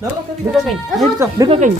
ልቀቀኝ።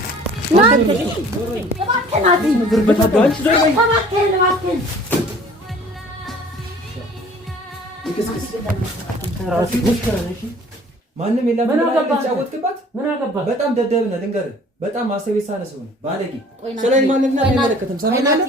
ማንም የለም። ምን አገባህ? በጣም ደደብ ነህ ልንገርህ። በጣም ማሰብ የሳነ ሰው ነህ ባለጌ። ስለኔ ማንነት አይመለከትም። ሰማኛለህ?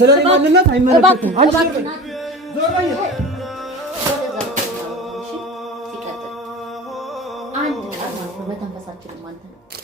ስለኔ ማንነት አይመለከትም። አንቺ ዞር በይ።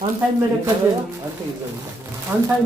አንተ አይመለከትህም።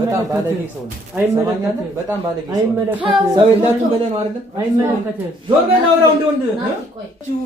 በጣም ባለጌ ሰው ነህ። አይመለከትህም። በጣም ባለጌ አይመለከትህም። ሰው የላችሁም ብለህ ነው አይደል? አይመለከትህም። ዞር በይ አውራው እንደ ወንድ።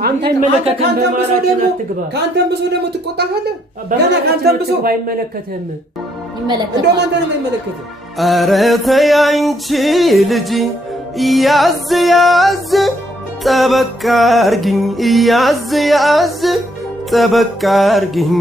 አንተ አይመለከትህም። ከአንተም ብሶ ደግሞ ትቆጣታለህ። ገና ከአንተም ብሶ አይመለከትህም። እንደውም አንተ ነው የማይመለከትህ። ኧረ ተይ አንቺ ልጅ ያዝ ያዝ ጠበቃ አርግኝ፣ ያዝ ያዝ ጠበቃ አርግኝ፣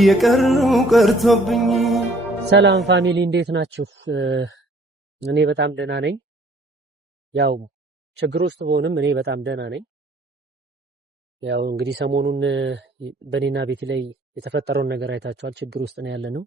የቀረው ቀርቶብኝ። ሰላም ፋሚሊ እንዴት ናችሁ? እኔ በጣም ደህና ነኝ። ያው ችግር ውስጥ ብሆንም እኔ በጣም ደህና ነኝ። ያው እንግዲህ ሰሞኑን በኔና ቤት ላይ የተፈጠረውን ነገር አይታችኋል። ችግር ውስጥ ነው ያለነው።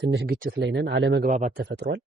ትንሽ ግጭት ላይ ነን። አለመግባባት ተፈጥሯል።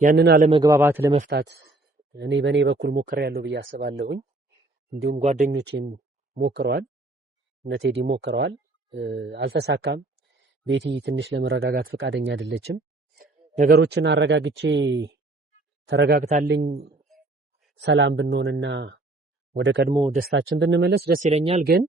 ያንን አለመግባባት ለመፍታት እኔ በኔ በኩል ሞክሬያለሁ ብዬ አስባለሁኝ። እንዲሁም ጓደኞቼም ሞክረዋል። እነ ቴዲ ሞክረዋል። አልተሳካም። ቤቲ ትንሽ ለመረጋጋት ፈቃደኛ አይደለችም። ነገሮችን አረጋግቼ ተረጋግታልኝ ሰላም ብንሆንና ወደ ቀድሞ ደስታችን ብንመለስ ደስ ይለኛል። ግን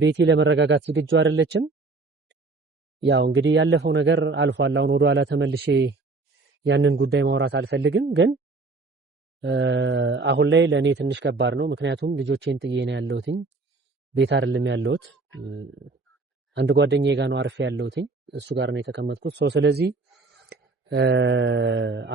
ቤቲ ለመረጋጋት ዝግጁ አይደለችም። ያው እንግዲህ ያለፈው ነገር አልፏል። አሁን ወደ ኋላ ተመልሼ ያንን ጉዳይ ማውራት አልፈልግም። ግን አሁን ላይ ለኔ ትንሽ ከባድ ነው። ምክንያቱም ልጆቼን ጥዬ ነው ያለሁት። ቤት አይደለም ያለሁት። አንድ ጓደኛዬ ጋር ነው አርፌ ያለሁት። እሱ ጋር ነው የተቀመጥኩት። ስለዚህ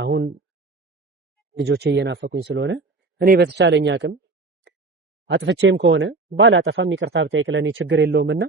አሁን ልጆቼ እየናፈቁኝ ስለሆነ እኔ በተቻለኝ አቅም አጥፍቼም ከሆነ ባላጠፋም ይቅርታ ብጠይቅ ለኔ ችግር የለውምና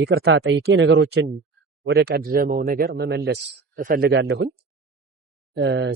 ይቅርታ ጠይቄ ነገሮችን ወደ ቀደመው ነገር መመለስ እፈልጋለሁኝ።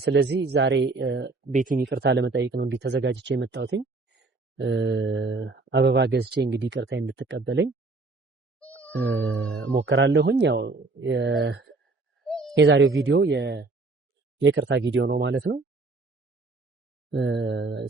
ስለዚህ ዛሬ ቤቲን ይቅርታ ለመጠየቅ ነው እንዲህ ተዘጋጅቼ የመጣሁት። አበባ ገዝቼ እንግዲህ ይቅርታ እንድትቀበለኝ ሞከራለሁኝ። ያው የዛሬው ቪዲዮ የይቅርታ ቪዲዮ ነው ማለት ነው።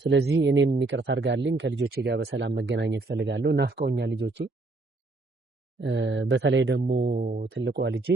ስለዚህ እኔም ይቅርታ አድርጋልኝ ከልጆቼ ጋር በሰላም መገናኘት ፈልጋለሁ። ናፍቀውኛል ልጆቼ። በተለይ ደግሞ ትልቋ ልጄ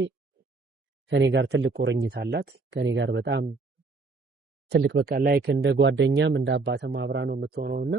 ከኔ ጋር ትልቅ ቁርኝት አላት። ከኔ ጋር በጣም ትልቅ በቃ ላይክ እንደ ጓደኛም እንደ አባትም አብራ ነው የምትሆነውና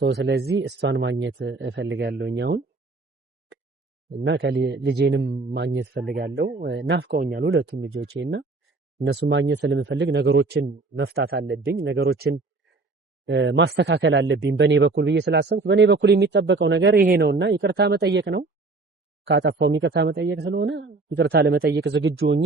ስለዚህ እሷን ማግኘት እፈልጋለሁኝ አሁን እና ልጄንም ማግኘት እፈልጋለሁ። ናፍቀውኛል ሁለቱም ልጆቼና እነሱ ማግኘት ስለምፈልግ ነገሮችን መፍታት አለብኝ። ነገሮችን ማስተካከል አለብኝ በኔ በኩል ብዬ ስላሰብኩ በኔ በኩል የሚጠበቀው ነገር ይሄ ነውና ይቅርታ መጠየቅ ነው። ካጠፋው ይቅርታ መጠየቅ ስለሆነ ይቅርታ ለመጠየቅ ዝግጁ ሆኜ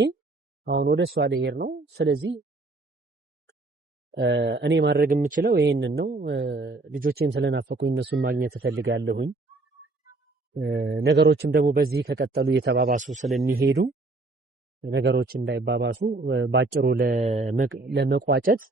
አሁን ወደ እሷ ልሄድ ነው። ስለዚህ እኔ ማድረግ የምችለው ይሄንን ነው። ልጆቼም ስለናፈቁኝ እነሱን ማግኘት እፈልጋለሁኝ። ነገሮችም ደግሞ በዚህ ከቀጠሉ የተባባሱ ስለሚሄዱ ነገሮች እንዳይባባሱ ባጭሩ ለመቋጨት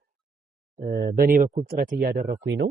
በኔ በኩል ጥረት እያደረኩኝ ነው።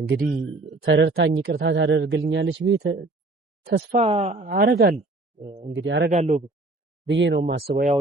እንግዲህ ተረድታኝ ይቅርታ ታደርግልኛለች ብዬ ተስፋ አረጋለሁ። እንግዲህ አረጋለሁ ብዬ ነው የማስበው። ያው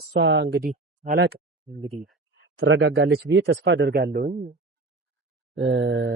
እሷ እንግዲህ አላቅም እንግዲህ ትረጋጋለች ብዬ ተስፋ አደርጋለሁኝ።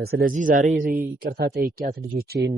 ስለዚህ ዛሬ ይቅርታ ጠይቂያት ልጆቼን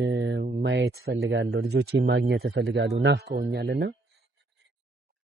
ማየት እፈልጋለሁ። ልጆቼን ማግኘት እፈልጋለሁ። ናፍቀውኛልና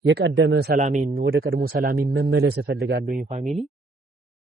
የቀደመ ሰላሜን ወደ ቀድሞ ሰላሜን መመለስ እፈልጋለሁኝ። ፋሚሊ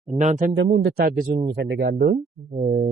እናንተም ደግሞ እንድታግዙኝ እፈልጋለሁኝ።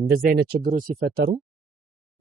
እንደዚህ አይነት ችግሮች ሲፈጠሩ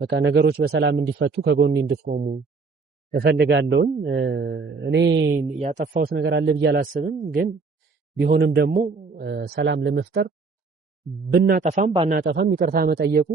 በቃ ነገሮች በሰላም እንዲፈቱ ከጎኔ እንድትቆሙ እፈልጋለሁኝ። እኔ ያጠፋሁት ነገር አለ ብዬ አላስብም። ግን ቢሆንም ደግሞ ሰላም ለመፍጠር ብናጠፋም ባናጠፋም ይቅርታ መጠየቁ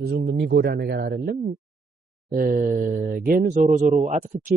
ብዙም የሚጎዳ ነገር አይደለም። ግን ዞሮ ዞሮ አጥፍቼ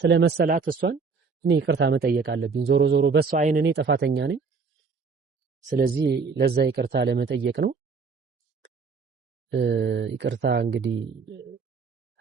ስለመሰላት እሷን እኔ ይቅርታ መጠየቅ አለብኝ። ዞሮ ዞሮ በሷ አይን እኔ ጥፋተኛ ነኝ። ስለዚህ ለዛ ይቅርታ ለመጠየቅ ነው። ይቅርታ እንግዲህ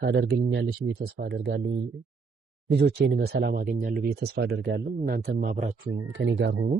ታደርግልኛለች ብዬ ተስፋ አደርጋለሁ። ልጆቼን በሰላም አገኛለሁ ብዬ ተስፋ አደርጋለሁ። እናንተም አብራችሁ ከኔ ጋር ሆኑ፣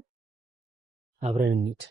አብረን እንሂድ።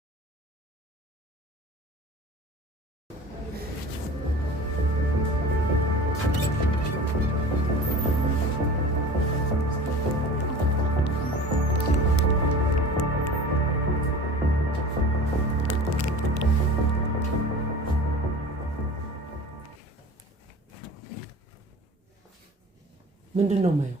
ምንድነው ማየው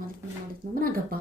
ማለት ነው? ምን አገባ?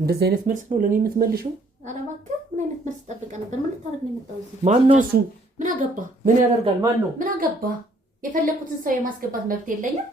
እንደዚህ አይነት መልስ ነው ለኔ የምትመልሽው? ኧረ እባክህ ምን አይነት መልስ ጠብቀህ ነበር? ምን ልታደርግ ነው የመጣው እዚህ? ማን ነው እሱ? ምን አገባ? ምን ያደርጋል? ማን ነው? ምን አገባ? የፈለኩትን ሰው የማስገባት መብት የለኝም?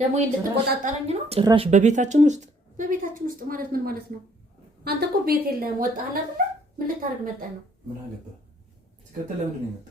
ደግሞ እንድትቆጣጠረኝ ነው? ጭራሽ በቤታችን ውስጥ ማለት ምን ማለት ነው? አንተ እኮ ቤት የለህም ወጣሃል አይደል? ምን ልታደርግ መጣህ ነው? ምን አገባ? ትከተል ለምንድን ነው የመጣው?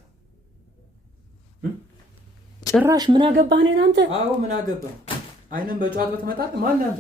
ጭራሽ ምን አገባህ ነኝ አንተ? አዎ ምን አገባህ? አይነን በጨዋታ በተመጣጣ ማን አንተ?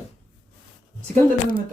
ሲከተል ለምን መጣ?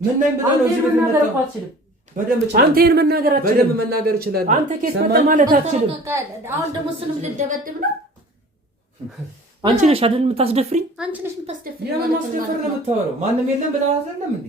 ምን ነኝ ብለህ ነው እዚህ ቤት መጣው? በደንብ ይችላል። አንተ ይሄን መናገር አትችልም። በደንብ መናገር ይችላል። አንተ ከየት መጣ ማለት አትችልም። አሁን ደግሞ እሱንም ልደበድብ ነው? አንቺ ነሽ አይደል የምታስደፍሪኝ? አንቺ ነሽ የምታስደፍሪኝ። የምን ማስደፈር ነው የምታወራው? ማንንም የለም ብለህ አይደለም እንዴ?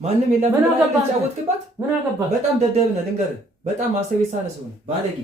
ማንንም የለም ብለህ ተጫወትክባት? ምን አገባ? በጣም ደደብ ነህ ልንገርህ። በጣም ማሰብ የሳነህ ሰው ነህ። ባለጌ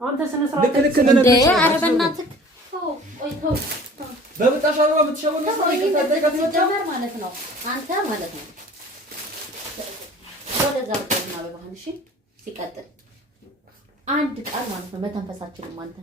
አንተ ስነ ስርዓት ልክ ነህ። ኧረ በእናትህ ተው። በብጣሽ አበባ የምትሸወድ ነው ማለት ነው። አንተ ማለት ነው ወደዛ ወደና በባህን እሺ። ሲቀጥል አንድ ቃል ማለት ነው መተንፈሳችንም አንተ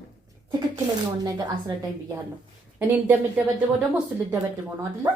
ትክክለኛውን ነገር አስረዳኝ ብያለሁ። እኔ እንደምደበድበው ደግሞ እሱ ልደበድበው ነው አይደል?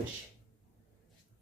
እሺ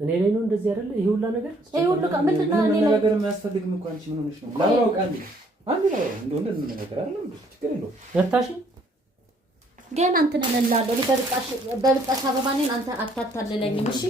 እኔ ላይ ነው እንደዚህ አይደል? ይሄ ሁላ ነገር ምንድን ነው? እኔ ነገር የሚያስፈልግም እንኳን አንቺ ምን ሆነሽ ነው? ላውራው ቃል አንድ ነው እንደምን ነገር አይደለም ችግር የለውም። መታሽ ገና እንትን እላለሁ። በብጣሽ አበባ ነኝ አንተ አታታልለኝም። እሺ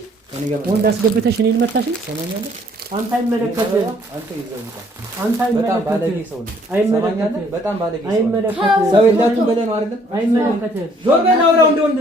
ወንድ አስገብተሽ እኔን መታሽ? ሰማኛለህ? አንተ አይመለከትህም። አንተ ይዘውታ አንተ በጣም ባለጌ ሰው ነህ። አይመለከትህም። በጣም ባለጌ ሰው አይመለከትህም። ሰው የላችሁም በለህ ነው አይደል? አይመለከትህም። ዞር በል አውራው እንደ ወንድ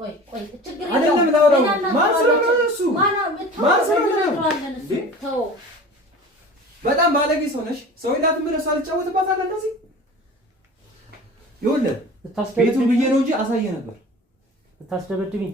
ቆይ ችግር አይደለም ላውራው ማን ስለሆነ እሱ ማን ስለሆነ ተው። በጣም ባለጌ ሰው ነሽ። ሰው የላትም ብለህ እሷ ልትጫወትባታለህ እንደዚህ ይኸውልህ ቤቱ ብዬ ነው እንጂ አሳየ ነበር። ልታስደበድብኝ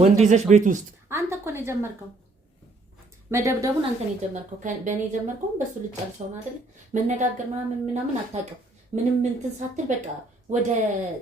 ወንድ ይዘሽ ቤት ውስጥ አንተ እኮ ነው የጀመርከው። መደብደቡን አንተ ነው የጀመርከው። በእኔ የጀመርከው በሱ ልጨርሰው ነው አይደል? መነጋገር ምናምን አታውቅም። ምንም እንትን ሳትል በቃ ወደ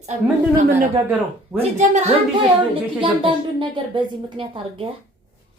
ጸብ ምንድን ነው የምንነጋገረው? ሲጀምር አንተ ይኸውልህ እያንዳንዱን ነገር በዚህ ምክንያት አድርገህ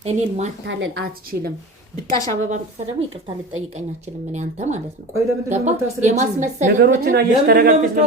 እኔን ማታለል አትችልም። ብጣሽ አበባ ብትሰራ ደግሞ ይቅርታ ልጠይቀኝ አትችልም። ምን አንተ ማለት ነው ቆይ ለምን እንደምታስረጂ የማስመሰል ነገሮችን አየሽ ተረጋግተሽ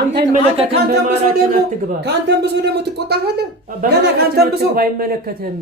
አንተ አይመለከትህም። ካንተም ብሶ ደግሞ ትቆጣታለህ። ገና ካንተም ብሶ አይመለከትህም።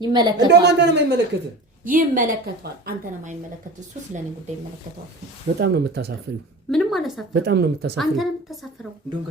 ይመለከታል። እንደውም አንተንም አይመለከትህም። ይመለከታል። አንተንም አይመለከትህ። እሱ ስለኔ ጉዳይ ይመለከታል። በጣም ነው የምታሳፍሪው። ምንም አላሳፍረው። በጣም ነው የምታሳፍሪው። አንተንም የምታሳፍረው እንደውም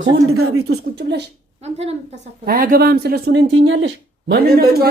ከወንድ ጋር ቤት ውስጥ ቁጭ ብለሽ አንተንም የምታሳፍረው። አያገባህም። ስለሱ ነን ትይኛለሽ። ማንነቱን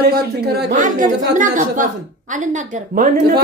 አልናገርም። ማንነቱን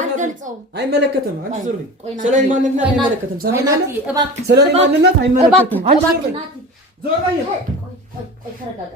አልገልጸውም። አይመለከትም። አንቺ ዞር በይ። ስለኔ ማንነት አይመለከትም። ሰማኛለህ? ስለኔ ማንነት አይመለከትም። አንቺ ዞር በይ። ዞር በይ። ቆይ ተረጋጋ።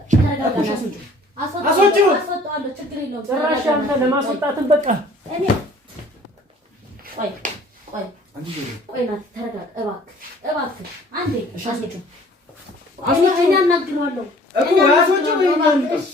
አስወጣዋለሁ። ችግር የለውም። ጭራሽ አንተ ለማስወጣትም በቃ እኔ ቆይ ናቲ ተረጋጋ። እባክህ አንዴ እኔ አናግረዋለሁ። እሺ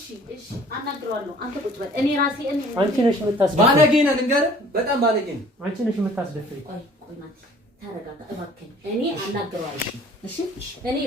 አናግረዋለሁ። አንተ ቁጭ በል። እኔ ራሴ አንቺ ነሽ የምታስደፍሪ። ባለጌ ነህ ልንገርህ፣ በጣም ባለጌ ነህ። አንቺ ነሽ የምታስደፍሪ። ቆይ ናቲ ተረጋጋ እባክህ። እኔ አናግረዋለሁ። እሺ እኔ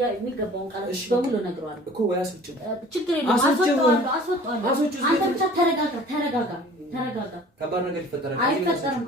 የሚገባውን ቃል በሙሉ እነግረዋለሁ እኮ ወይ አስወጪው። ችግር የለውም። አስወጣዋለሁ። አንተ ብቻ ተረጋጋ። ከባድ ነገር ይፈጠራል። አይፈጠርም።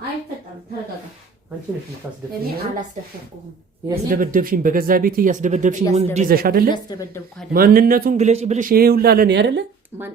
ተረጋጋ። አንቺ ነሽ የምታስደፍሪ። እኔ አላስደፈርኩህም። ያስደበደብሽኝ በገዛ ቤቴ ያስደበደብሽኝ ወንድ ይዘሽ አይደለ? ማንነቱን ግለጪ ብለሽ ይሄ ሁላ ለኔ አይደለ?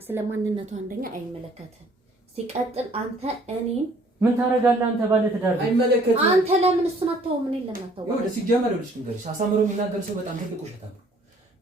ስለ ማንነቱ አንደኛ አይመለከትም። ሲቀጥል አንተ እኔን ምን ታረጋለህ? አንተ ባለ ትዳር አይመለከትም። አንተ ለምን እሱን አታውም? እኔን ለምን አታውም? ይኸውልህ ሲጀመር ልጅ ንገርሽ አሳምሮ የሚናገር ሰው በጣም ትልቅ ውሸታም ነው።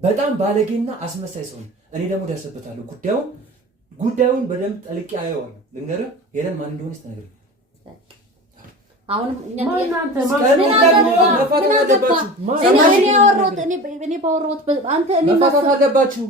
በጣም ባለጌና አስመሳይ ሰው ነው። እኔ ደግሞ ደርስበታለሁ። ጉዳዩን በደንብ ጠልቄ አየዋለሁ። ልንገርህ ሄለን ማን እንደሆነች ተነግረኝ። አሁንም እኔ ባወራሁት አንተ እኔ መፋታት አለባችሁ።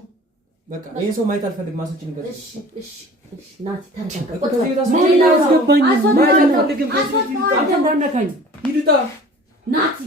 በቃ ይሄን ሰው ማየት አልፈልግም። ማሶች ንገር። እሺ ናቲ ተረጋጋ። ናቲ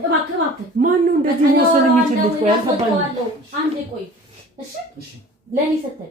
እባክህ ማን ነው እንደዚህ መሰል የሚችልሽ? ቆይ አልገባኝም። አንዴ ቆይ እሺ ለኔ ስትል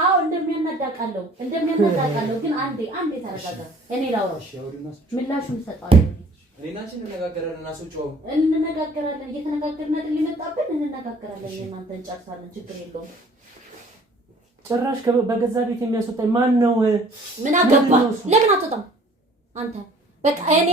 አዎ እንደሚያናዳቃለሁ ግን አንዴ ተረጋጋ። እኔ ላውራው ምላሹን እሰጠዋለሁ። እኔናችን እንነጋገራለን። እንነጋገራለን። እየተነጋገርን አይደል የመጣብን? እንነጋገራለን። የእናንተ እንጨርሳለን። ችግር የለውም። ጭራሽ በገዛ ቤት የሚያስወጣኝ ማን ነው? ምን አገባ? ለምን አትወጣም? አንተ በቃ እኔ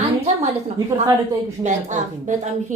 አንተ ማለት ነው ይቅርታ ልጠይቅሽ ነው። በጣም ይሄ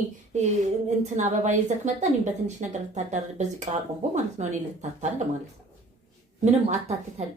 እንትን አበባ ይዘህ መጣን በትንሽ ነገር ልታዳር በዚህ ቅራቆምቦ ማለት ነው። እኔ ልታታል ማለት ነው። ምንም አታታል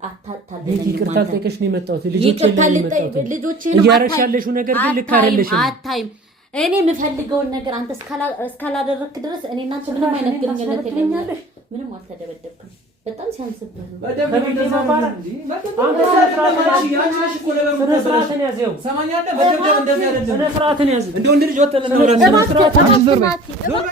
ይቅርታ ልጠይቅሽ ነው የመጣሁት። ልጆቼን እያረሽ ያለሽው ነገር ግን ልክ አይደለሽም። አታይም እኔ የምፈልገውን ነገር አንተ እስካላደረክ ድረስ እኔ እናንተ ምንም አይነት ግንኙነት የለኝም። ምንም አልተደበደብኩም። በጣም ሲያንስብህ ነው።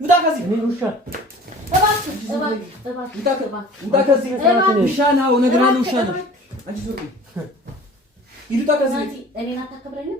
ውጣ ከዚህ ምን ውሻ ውጣ ከዚህ ውሻ ነው ነግራለሁ። ውሻ ነው አንቺ ዞር ይሉታ ከዚህ እኔን አታከብረኝም።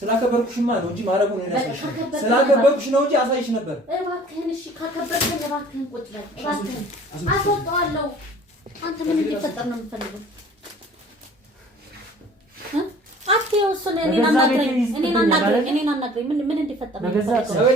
ስላከበርኩሽማ ነው እንጂ ማረጉን እነሳሽ ስላከበርኩሽ ነው እንጂ አሳይሽ ነበር። እባክህን እሺ ካከበርከኝ እባክህን ቁጭ በል እባክህን አስወጣዋለሁ። አንተ ምን እንዲፈጠር ነው የምትፈልገው? አትየው እሱን እኔን አናግረኝ ምን እንዲፈጠር ነው የምትፈልገው?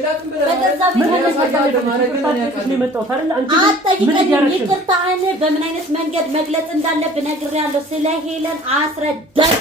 ይቅርታህን በምን አይነት መንገድ መግለጽ እንዳለብህ ነግሬሃለሁ። ስለ ሄለን አስረዳኝ።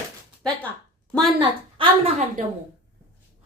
በቃ ማናት አምናሃል ደግሞ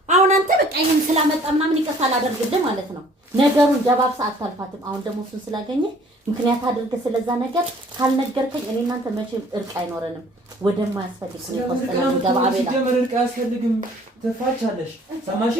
አሁን አንተ በቃ ይሄን ስላመጣ ምናምን ይቅርታ አላደርግልህ ማለት ነው። ነገሩን ደባብሳ አታልፋትም። አሁን ደግሞ እሱን ስላገኘህ ምክንያት አድርገህ ስለዛ ነገር ካልነገርከኝ እኔ እናንተ መቼም እርቅ አይኖረንም። ወደማያስፈልግ ሁኔታ ውስጥ ነው ገባ አቤላ ሲጀመር እርቅ አያስፈልግም። ትፋቻለሽ። ሰማሽ?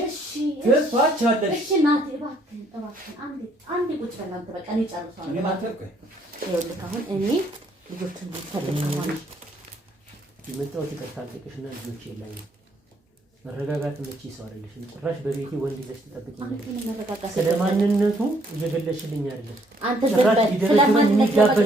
ትፋቻለሽ። እሺ ናቲ እባክህን አንዴ ቁጭ በል አንተ በቃ እኔ ጨርሷለሁ። ይኸውልህ አሁን እኔ ልጆችን ልፈልግ ከሆነ የመጣሁት ይቅርታ ልጠይቅሽና ልጆቼ የለኝም። መረጋጋት መቼ ሰው አይደለሽም። ጭራሽ በቤቴ ወንድ ይዘሽ ትጠብቂኛለሽ። ስለማንነቱ እየገለሽልኝ አይደለም። አንተ ጭራሽ ስለማንነቱ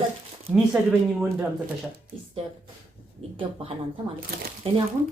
የሚሰድበኝን ወንድ አምጥተሻል። ይገባሃል አንተ ማለት ነው። እኔ አሁን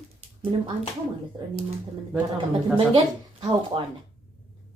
ምንም አንተው ማለት ነው እኔ አንተ ምን ተጠቀመበት መንገድ ታውቀዋለህ።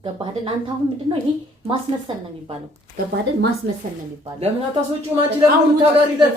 ገባህ አይደል? አንተ አሁን ምንድነው ይሄ ማስመሰል ነው የሚባለው። ገባህ አይደል? ማስመሰል ነው የሚባለው። ለምን አታስወጪው? ማንቺ ለምን የምታብራሪለት?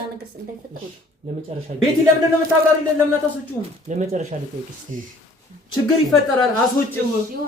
ለመጨረሻ ቤቲ ለምን ነው የምታብራሪለት? ለምን አታስወጪው? ለመጨረሻ ልጠይቅሽ ችግር ይፈጠራል። አስወጪው።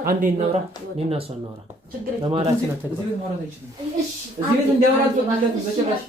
አንዴ እናውራ። እኔና እሷ እናውራ። በማላችን አትገባ። እዚህ ቤት ማውራት አይችልም። እዚህ ቤት እንዲያወራ አልፈቅድለትም በጭራሽ።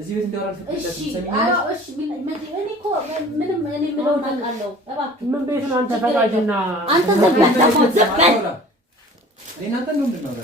እዚህ ቤት እንዲያወራ አልፈቅድለትም። እሺ እኔ እኮ ምንም እኔ የምለውን አውቃለሁ። እባክህ ምን ቤት ነው አንተ ፈቃጅና አንተ ዘበል እናንተ ነው እንደናወራ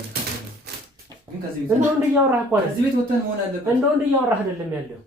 ግን ከዚህ ቤት እንደው እንዲያወራህ እኮ አይደል? እዚህ ቤት ወተን መሆን አለበት። እንደው እንዲያወራህ አይደለም ያለው።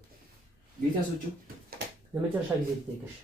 ቤት ያስወጪው። ለመጨረሻ ጊዜ ልጠይቅሽ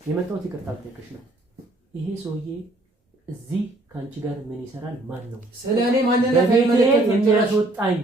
የመጣሁት ይቅርታ ልጠይቅሽ ነው። ይሄ ሰውዬ እዚህ ካንቺ ጋር ምን ይሰራል? ማን ነው? ስለኔ ማንነት የሚያስወጣኝ?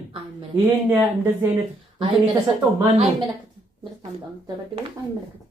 ይሄን እንደዚህ አይነት እንትን የተሰጠው ማን ነው? አይመለከትም። ምርታምጣው ተበድበኝ አይመለከትም።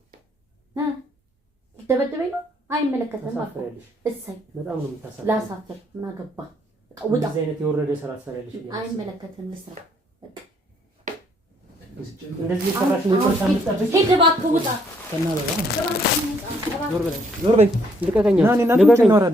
ተበድበኝ ነው አይመለከትም። እሰይ በጣም ነው የምታሳፍረው። ላሳፍር ምን አገባ? ውጣ። እንደዚህ አይነት የወረደ ስራ ትሰሪያለሽ። አይመለከትም። ልስራ እንደዚህ ሰራሽ ነው ተምጣጣብሽ። ሄድ እባክህ ውጣ። ዞር በይ። ልቀቀኝ።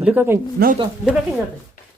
ልቀቀኝ። ናውጣ። ልቀቀኝ።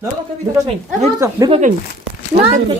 ናውጣ ከቤት ልቀቀኝ። ልቀቀኝ። ናቲ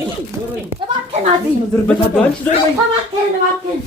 እባክህ ናቲ ዝርበታ አንቺ ዞር በይ። እባክህ እባክህ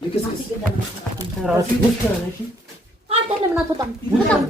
ልክስክስ ራስ ሙሽራ ነሽ። አንተ ለምን አትወጣም?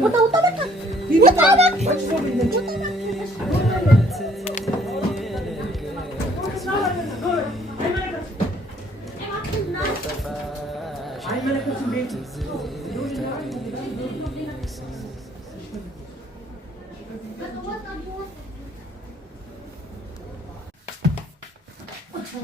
ውጣ ውጣ በቃ ውጣ።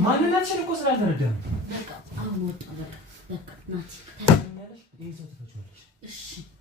ማንነትሽን እኮ ስላልተረዳህ በቃ አሁን ወጣ በቃ ናቲ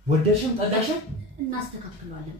ወደሽም ጠላሽም እናስተካክለዋለን።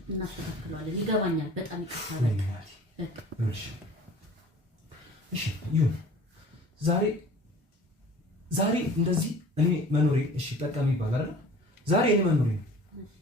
ይገባኛል። በጣም ይቅርታ በቃ እሺ ይሁን። ዛሬ እንደዚህ እኔ መኖሬ እሺ ጠቃሚ ይባላል አይደል? ዛሬ እኔ መኖሬ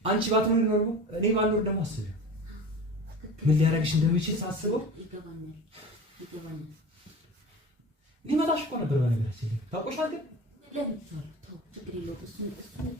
አንቺ ባትኖሪ ኖሮ እኔ ባልኖር ደግሞ አስቢ ምን ሊያደርግሽ እንደሚችል ሳስበው ይገባኛል። ሊመጣሽ እኮ ነበር በነገራችን ላይ ታውቆሻል። ግን ለምን ተው ችግር የለውም። እሱ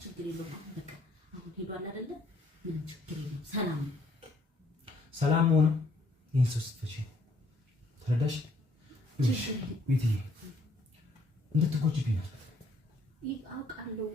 ችግር የለውም። በቃ አሁን ሄዷል አይደለ? ምንም ችግር የለውም። ሰላም ሆነ ይህን ሰው ስትፈቺ ተረዳሽ? እሺ ቤቲ እንድትጎጂብኝ አውቃለሁ።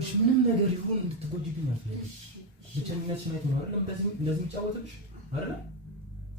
እሺ ምንም ነገር ይሁን እንድትጎጂብኝ አልፈልግም። ብቸኝነትሽን አይቶ ነው አይደል እንደዚህ የሚጫወትብሽ አይደል?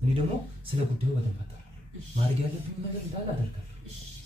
እኔ ደግሞ ስለ ጉዳዩ በደንብ አጣራለሁ። ማድረግ ያለብኝ ነገር እንዳለ አደርጋለሁ።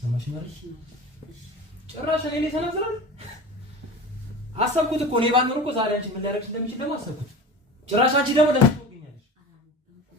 ሰማሽኝ አይደል? ጭራሽ እኔ ተናዘራል አሰብኩት እኮ እኔ ባንኖር እኮ ዛሬ አንቺ ምን ሊያደርግሽ እንደሚችል ደግሞ አሰብኩት። ጭራሽ አንቺ ደግሞ ለምትወግኛለሽ።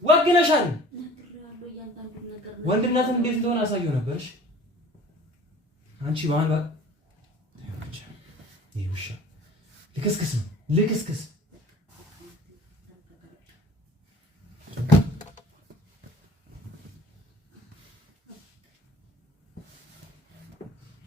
ወግነሻል። ወንድነትን እንዴት እንደሆነ አሳየው ነበርሽ አንቺ ማን ይውሻ ልክስክስ ነው ልክስክስ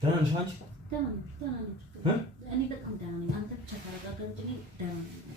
ደህና ነሽ አንቺ? ደህና ነኝ። እኔ በጣም ደህና ነኝ። አንተ ብቻ ተረጋጋ እንጂ ደህና ነኝ።